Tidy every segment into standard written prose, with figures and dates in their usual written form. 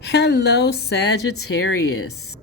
Hello, Sagittarius.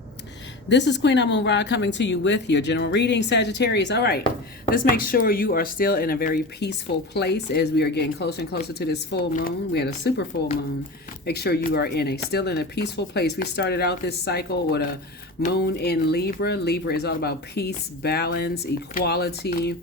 This is Queen Amun Ra coming to you with your general reading, Sagittarius. All right, let's make sure you are still in a very peaceful place as we are getting closer and closer to this full moon. We had a super full moon. Make sure you are still in a peaceful place. We started out this cycle with a moon in Libra. Libra is all about peace, balance, equality,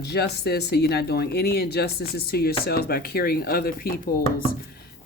justice. So you're not doing any injustices to yourselves by carrying other people's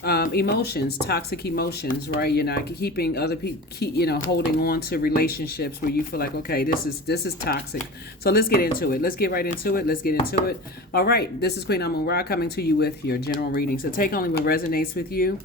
emotions, toxic emotions, right? You're not keeping other people, holding on to relationships where you feel like, okay, this is toxic. So let's get into it. Let's get right into it. Let's get into it. All right, this is Queen Amun Ra coming to you with your general reading. So take only what resonates with you.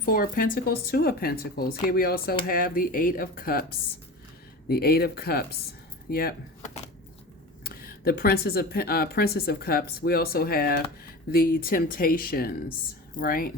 Four of Pentacles, Two of Pentacles. Here we also have the Eight of Cups. The Eight of Cups. Yep. The Princess of Cups. We also have the Temptations, right?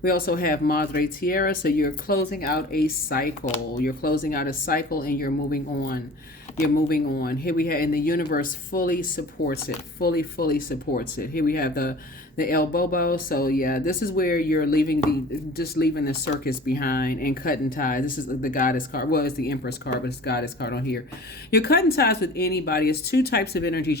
We also have Madre Tierra. So you're closing out a cycle. You're closing out a cycle and you're moving on. You're moving on. Here we have, and the universe fully supports it. Fully supports it. Here we have the El Bobo. So yeah, this is where you're leaving the circus behind and cutting ties. This is the Goddess card. Well, it's the Empress card, but it's Goddess card on here. You're cutting ties with anybody. It's two types of energies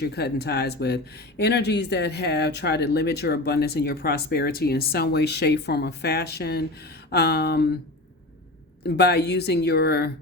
you're cutting ties with. Energies that have tried to limit your abundance and your prosperity in some way, shape, form, or fashion, by using your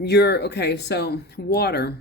okay. So water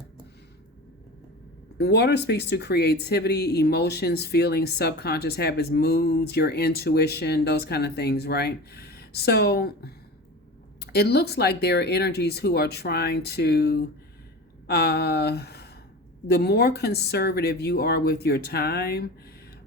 speaks to creativity, emotions, feelings, subconscious habits, moods, your intuition, those kind of things, right? So it looks like there are energies who are trying to the more conservative you are with your time,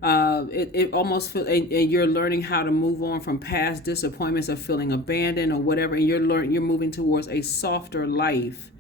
it almost feels, and you're learning how to move on from past disappointments of feeling abandoned or whatever, and you're moving towards a softer life.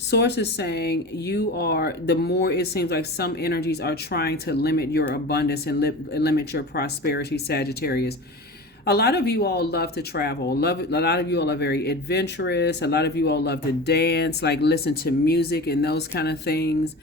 Source is saying the more it seems like some energies are trying to limit your abundance and limit your prosperity, Sagittarius. A lot of you all love to travel. A lot of you all are very adventurous. A lot of you all love to dance, like listen to music and those kind of things.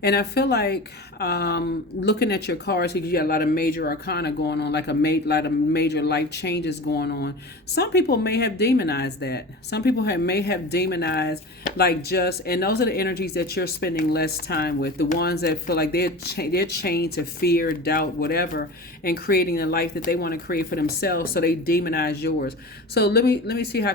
And I feel like looking at your cards, because you got a lot of major arcana going on, like lot of major life changes going on. Some people may have demonized that. Some people may have demonized, and those are the energies that you're spending less time with. The ones that feel like they're chained to fear, doubt, whatever, and creating the life that they want to create for themselves. So they demonize yours. So let me see how I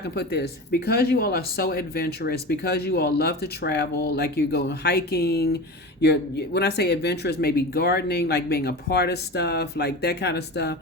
can put this. Because you all are so adventurous, because you all love to travel, like you go hiking. When I say adventurous, maybe gardening, like being a part of stuff, like that kind of stuff.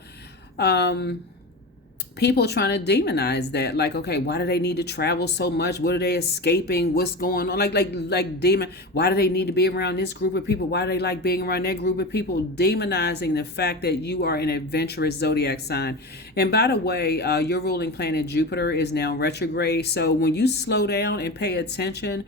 People trying to demonize that, like, okay, why do they need to travel so much? What are they escaping? What's going on? Like demon. Why do they need to be around this group of people? Why do they like being around that group of people? Demonizing the fact that you are an adventurous zodiac sign. And by the way, your ruling planet Jupiter is now retrograde. So when you slow down and pay attention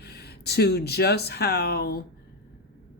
to just how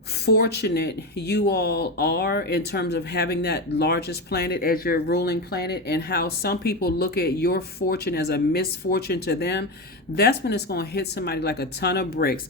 fortunate you all are in terms of having that largest planet as your ruling planet, and how some people look at your fortune as a misfortune to them, that's when it's going to hit somebody like a ton of bricks.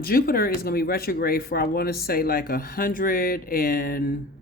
Jupiter is going to be retrograde for, I want to say, like 100 and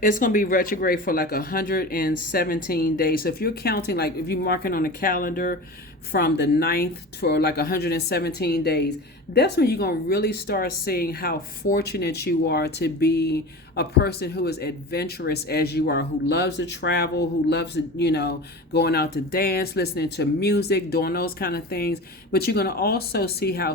it's going to be retrograde for like 117 days. So if you're counting, like if you're marking on the calendar from the 9th for like 117 days, that's when you're going to really start seeing how fortunate you are to be a person who is adventurous as you are, who loves to travel, who loves to, going out to dance, listening to music, doing those kind of things. But you're going to also see how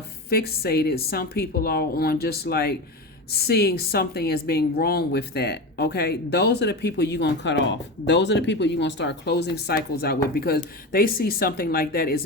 fixated some people are on just like seeing something as being wrong with that. Okay, those are the people you're going to cut off. Those are the people you're going to start closing cycles out with, because they see something like that is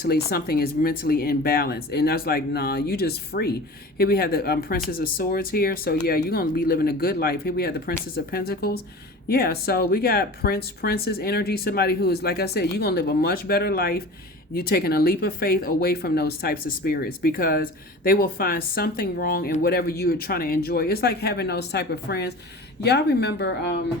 something is mentally imbalanced, and that's like, nah, you just free. Here we have the Princess of Swords here. So yeah, you're going to be living a good life. Here we have the Princess of Pentacles. Yeah, so we got princess energy, somebody who is, like I said, you're going to live a much better life. You're taking a leap of faith away from those types of spirits, because they will find something wrong in whatever you are trying to enjoy. It's like having those type of friends. Y'all remember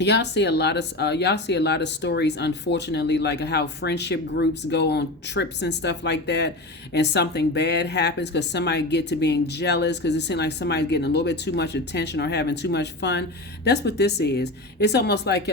Y'all see a lot of stories, unfortunately, like how friendship groups go on trips and stuff like that, and something bad happens because somebody get to being jealous because it seems like somebody's getting a little bit too much attention or having too much fun. That's what this is. It's almost like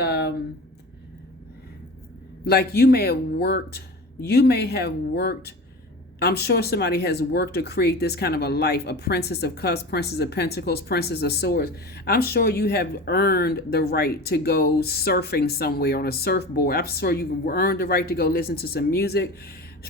you may have worked. I'm sure somebody has worked to create this kind of a life, a princess of cups, princess of pentacles, princess of swords. I'm sure you have earned the right to go surfing somewhere on a surfboard. I'm sure you've earned the right to go listen to some music.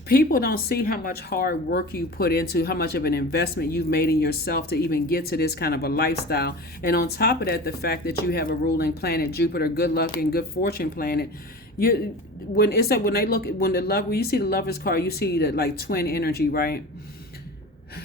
People don't see how much hard work you put into, how much of an investment you've made in yourself to even get to this kind of a lifestyle. And on top of that, the fact that you have a ruling planet, Jupiter, good luck and good fortune planet. When you see the Lovers card, you see the like twin energy, right?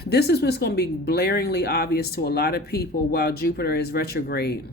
This is what's going to be blaringly obvious to a lot of people while Jupiter is retrograde.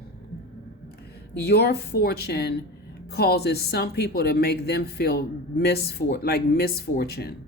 Your fortune causes some people to make them feel misfortune.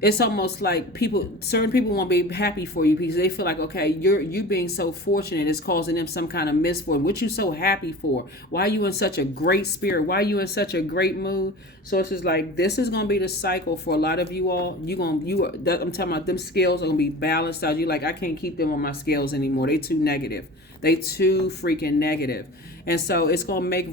It's almost like certain people won't be happy for you because they feel like, okay, you being so fortunate is causing them some kind of misfortune. What you so happy for? Why are you in such a great spirit? Why are you in such a great mood? So it's just like, this is going to be the cycle for a lot of you all. I'm talking about them scales are going to be balanced out. You're like, I can't keep them on my scales anymore. They too negative. They too freaking negative. And so it's going to make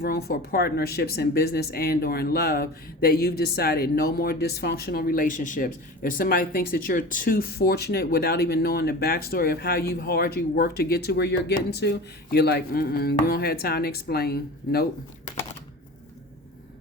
room for partnerships in business and or in love that you've decided no more dysfunctional relationships. If somebody thinks that you're too fortunate without even knowing the backstory of how hard you work to get to where you're getting to, you're like, you don't have time to explain. Nope.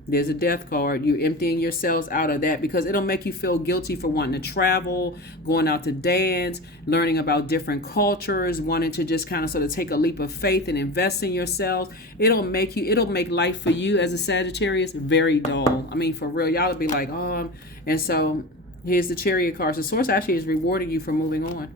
There's a death card. You're emptying yourselves out of that because it'll make you feel guilty for wanting to travel, going out to dance, learning about different cultures, wanting to just kind of sort of take a leap of faith and invest in yourselves. It'll make life for you as a Sagittarius very dull. I mean, for real, y'all will be like, oh, and so here's the Chariot card. The source actually is rewarding you for moving on.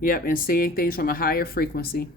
Yep, and seeing things from a higher frequency.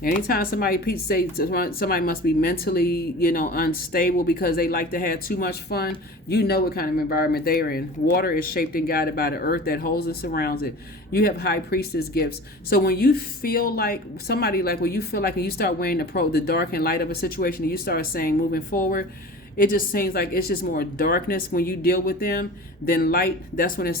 Anytime somebody somebody must be mentally, unstable because they like to have too much fun, you know what kind of environment they're in. Water is shaped and guided by the earth that holds and surrounds it. You have high priestess gifts. So when you feel like when you start weighing the dark and light of a situation and you start saying moving forward, it just seems like it's just more darkness when you deal with them than light. That's when it's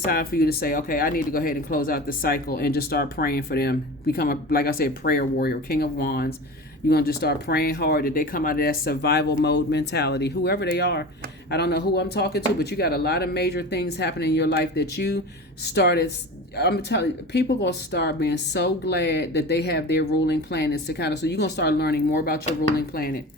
time for you to say, okay, I need to go ahead and close out the cycle and just start praying for them. Become like I said, prayer warrior, king of wands. You're going to just start praying hard that they come out of that survival mode mentality, whoever they are. I don't know who I'm talking to, but you got a lot of major things happening in your life that you started. I'm telling you, people going to start being so glad that they have their ruling planets so you're going to start learning more about your ruling planet.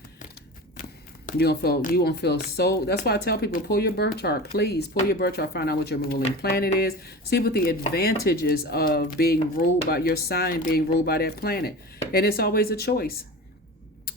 You won't feel so. That's why I tell people, pull your birth chart. Please pull your birth chart. Find out what your ruling planet is. See what the advantages of being ruled by your sign, being ruled by that planet. And it's always a choice.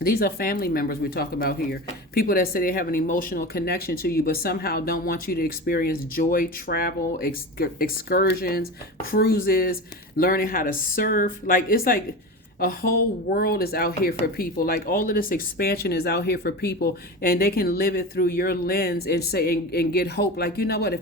These are family members we talk about here. People that say they have an emotional connection to you, but somehow don't want you to experience joy, travel, excursions, cruises, learning how to surf. It's like a whole world is out here for people. Like all of this expansion is out here for people, and they can live it through your lens and say and get hope. Like, you know what?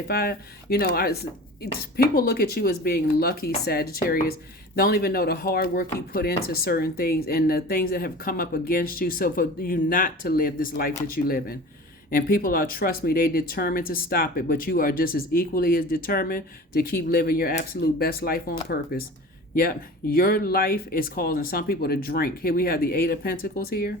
People look at you as being lucky, Sagittarius. Don't even know the hard work you put into certain things and the things that have come up against you. So for you not to live this life that you live in. And people are, trust me, they determined to stop it, but you are just as equally as determined to keep living your absolute best life on purpose. Yep, your life is causing some people to drink. Here we have the Eight of Pentacles here.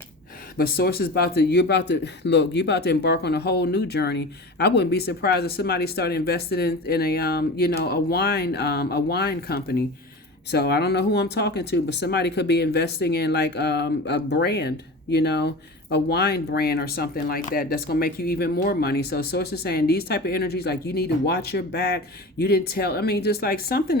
But source is you're about to embark on a whole new journey. I wouldn't be surprised if somebody started investing in a wine company. So I don't know who I'm talking to, but somebody could be investing in like a brand, a wine brand or something like that. That's going to make you even more money. So source is saying these type of energies, like you need to watch your back. You didn't tell. I mean, just like something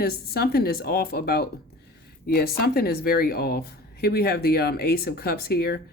is off about. Yeah, something is very off. Here we have the Ace of Cups here.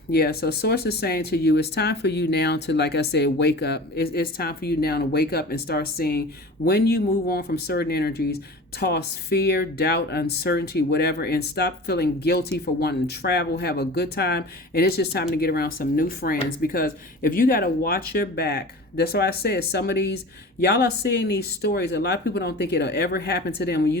Yeah, so source is saying to you, it's time for you now to, like I said, wake up. It's time for you now to wake up and start seeing when you move on from certain energies, toss fear, doubt, uncertainty, whatever, and stop feeling guilty for wanting to travel, have a good time. And it's just time to get around some new friends, because if you got to watch your back, that's why I said some of these, y'all are seeing these stories. A lot of people don't think it'll ever happen to them. When you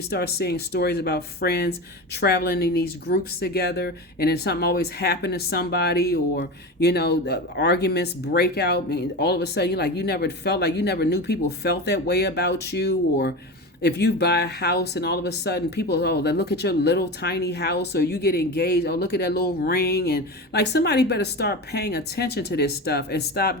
start seeing stories about friends traveling in these groups together, and then something always happened to somebody, or, the arguments break out, and all of a sudden you never felt like, you never knew people felt that way about you. Or if you buy a house and all of a sudden people, they look at your little tiny house, or you get engaged, look at that little ring, and somebody better start paying attention to this stuff and stop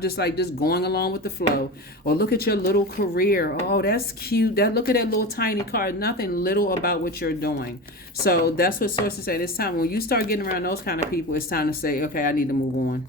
just going along with the flow. Or look at your little career. Oh, that's cute. Look at that little tiny car. Nothing little about what you're doing. So that's what Source is saying. It's time, when you start getting around those kind of people, it's time to say, okay, I need to move on.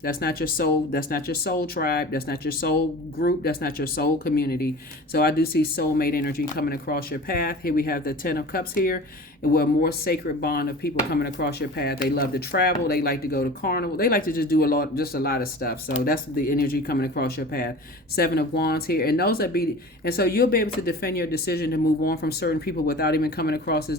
That's not your soul. That's not your soul tribe. That's not your soul group. That's not your soul community. So I do see soulmate energy coming across your path. Here we have the 10 of Cups here, and we're a more sacred bond of people coming across your path. They love to travel. They like to go to carnival. They like to just do a lot of stuff. So that's the energy coming across your path. 7 of Wands here, and so you'll be able to defend your decision to move on from certain people without even coming across as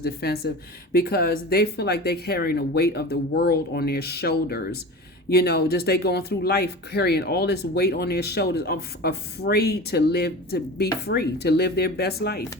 defensive, because they feel like they're carrying the weight of the world on their shoulders. Just they going through life carrying all this weight on their shoulders, afraid to be free, to live their best life.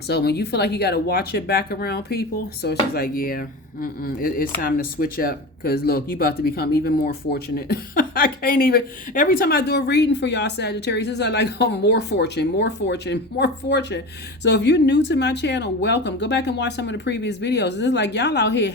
So when you feel like you got to watch your back around people, so it's just like, yeah, it's time to switch up, because look, you about to become even more fortunate. I can't even, every time I do a reading for y'all Sagittarius, it's more fortune. So if you're new to my channel, welcome. Go back and watch some of the previous videos. It's like y'all out here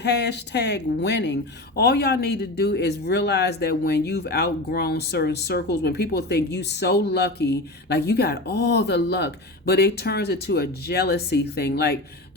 #winning. All y'all need to do is realize that when you've outgrown certain circles, when people think you so lucky, like you got all the luck, but it turns into a jealousy thing.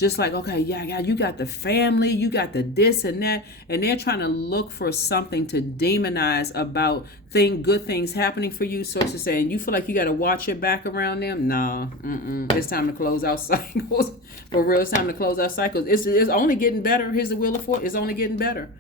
Okay, yeah, you got the family, you got the this and that, and they're trying to look for something to demonize about good things happening for you. So it's saying you feel like you got to watch your back around them. No, it's time to close out cycles. For real, it's time to close out cycles. It's only getting better. Here's the Wheel of Fortune. It's only getting better.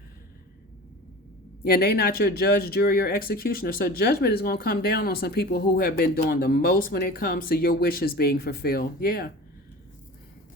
And they not your judge, jury, or executioner. So judgment is going to come down on some people who have been doing the most when it comes to your wishes being fulfilled.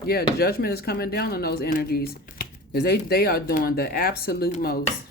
Yeah, judgment is coming down on those energies, because they are doing the absolute most.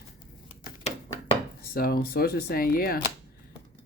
So Source is saying, yeah,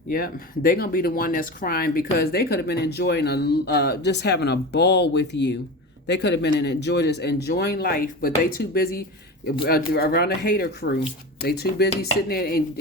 they're going to be the one that's crying, because they could have been enjoying just having a ball with you. They could have been enjoying life, but they too busy around the hater crew. They too busy sitting there and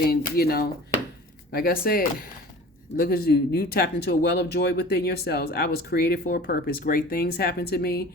like I said, look at you. You tapped into a well of joy within yourselves. I was created for a purpose. Great things happen to me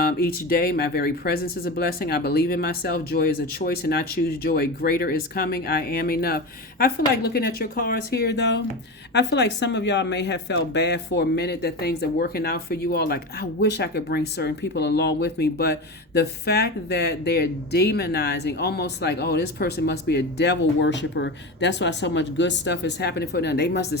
each day. My very presence is a blessing. I believe in myself. Joy is a choice, and I choose joy. Greater is coming. I am enough. I feel like looking at your cards here, though, I feel like some of y'all may have felt bad for a minute that things are working out for you all. Like, I wish I could bring certain people along with me. But the fact that they're demonizing, almost like, oh, this person must be a devil worshiper. That's why so much good stuff is happening for them. They must have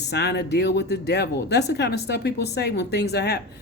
signed a deal with the devil. That's the kind of stuff people say when things are happening.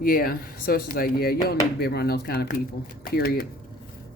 Yeah, so it's just like, yeah, you don't need to be around those kind of people, period.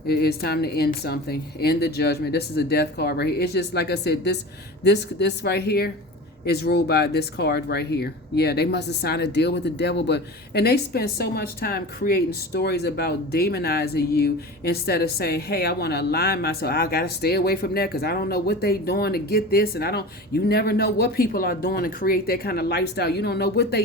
It's time to end something, end the judgment. This is a death card right here. It's just, like I said, this right here is ruled by this card right here. Yeah, they must have signed a deal with the devil, and they spend so much time creating stories about demonizing you instead of saying, hey, I want to align myself. I got to stay away from that because I don't know what they doing to get this, and you never know what people are doing to create that kind of lifestyle. You don't know what they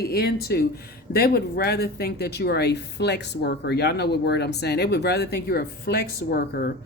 into. They would rather think that you are a flex worker. Y'all know what word I'm saying. They would rather think you're a flex worker,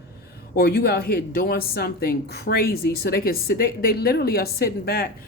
or you out here doing something crazy so they can sit. They literally are sitting back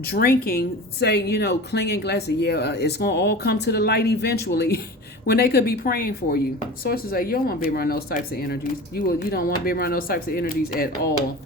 drinking, saying, clinging glasses, it's gonna all come to the light eventually, when they could be praying for you. Sources say you don't want to be around those types of energies. You don't want to be around those types of energies at all.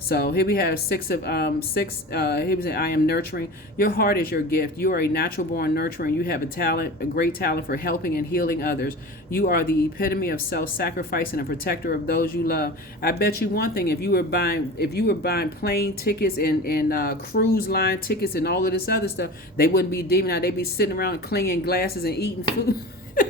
So here we have here we say, I am nurturing. Your heart is your gift. You are a natural born nurturer. You have a great talent for helping and healing others. You are the epitome of self-sacrifice and a protector of those you love. I bet you one thing, if you were buying plane tickets and cruise line tickets and all of this other stuff, they wouldn't be demon out. They'd be sitting around clinging glasses and eating food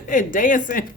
and dancing.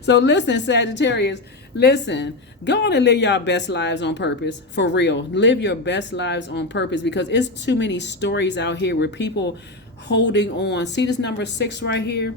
So listen, Sagittarius, Listen, go on and live your best lives on purpose. For real. Live your best lives on purpose, because it's too many stories out here where people holding on. See this number 6 right here?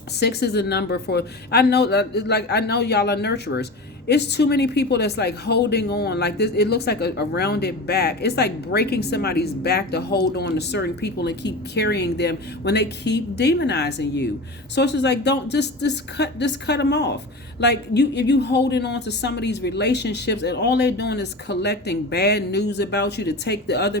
6 is a number for, I know, like, I know y'all are nurturers. It's too many people that's like holding on like this. It looks like a rounded back. It's like breaking somebody's back to hold on to certain people and keep carrying them when they keep demonizing you. So it's just like, don't just cut them off. Like, if you holding on to some of these relationships and all they're doing is collecting bad news about you to take the other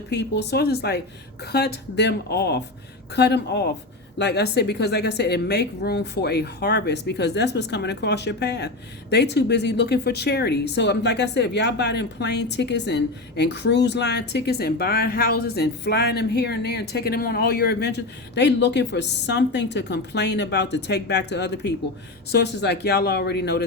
people. So it's just like, cut them off. Cut them off. Like I said, because like I said, and make room for a harvest, because that's what's coming across your path. They too busy looking for charity. So like I said, if y'all buy them plane tickets and cruise line tickets and buying houses and flying them here and there and taking them on all your adventures, they looking for something to complain about to take back to other people. So it's just like, y'all already know the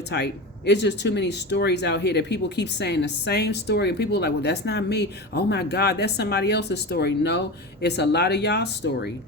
type. It's just too many stories out here that people keep saying the same story. And people are like, well, that's not me. Oh my God, that's somebody else's story. No, it's a lot of y'all's story.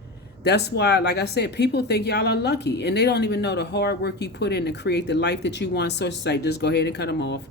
That's why, like I said, people think y'all are lucky, and they don't even know the hard work you put in to create the life that you want. So it's like, just go ahead and cut them off.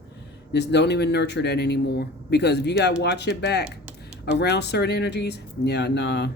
Just don't even nurture that anymore. Because if you got to watch your back around certain energies, yeah, nah,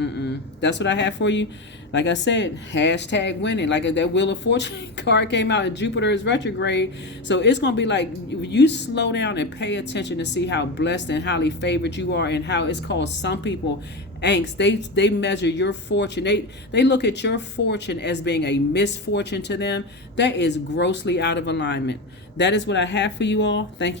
that's what I have for you. Like I said, hashtag winning. Like that Wheel of Fortune card came out and Jupiter is retrograde. So it's going to be like, you slow down and pay attention to see how blessed and highly favored you are, and how it's caused some people angst. They measure your fortune. They look at your fortune as being a misfortune to them. That is grossly out of alignment. That is what I have for you all. Thank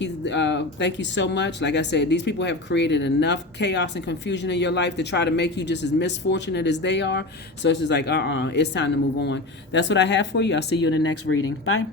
you so much. Like I said, these people have created enough chaos and confusion in your life to try to make you just as misfortunate as they are. So it's just like, it's time to move on. That's what I have for you. I'll see you in the next reading. Bye.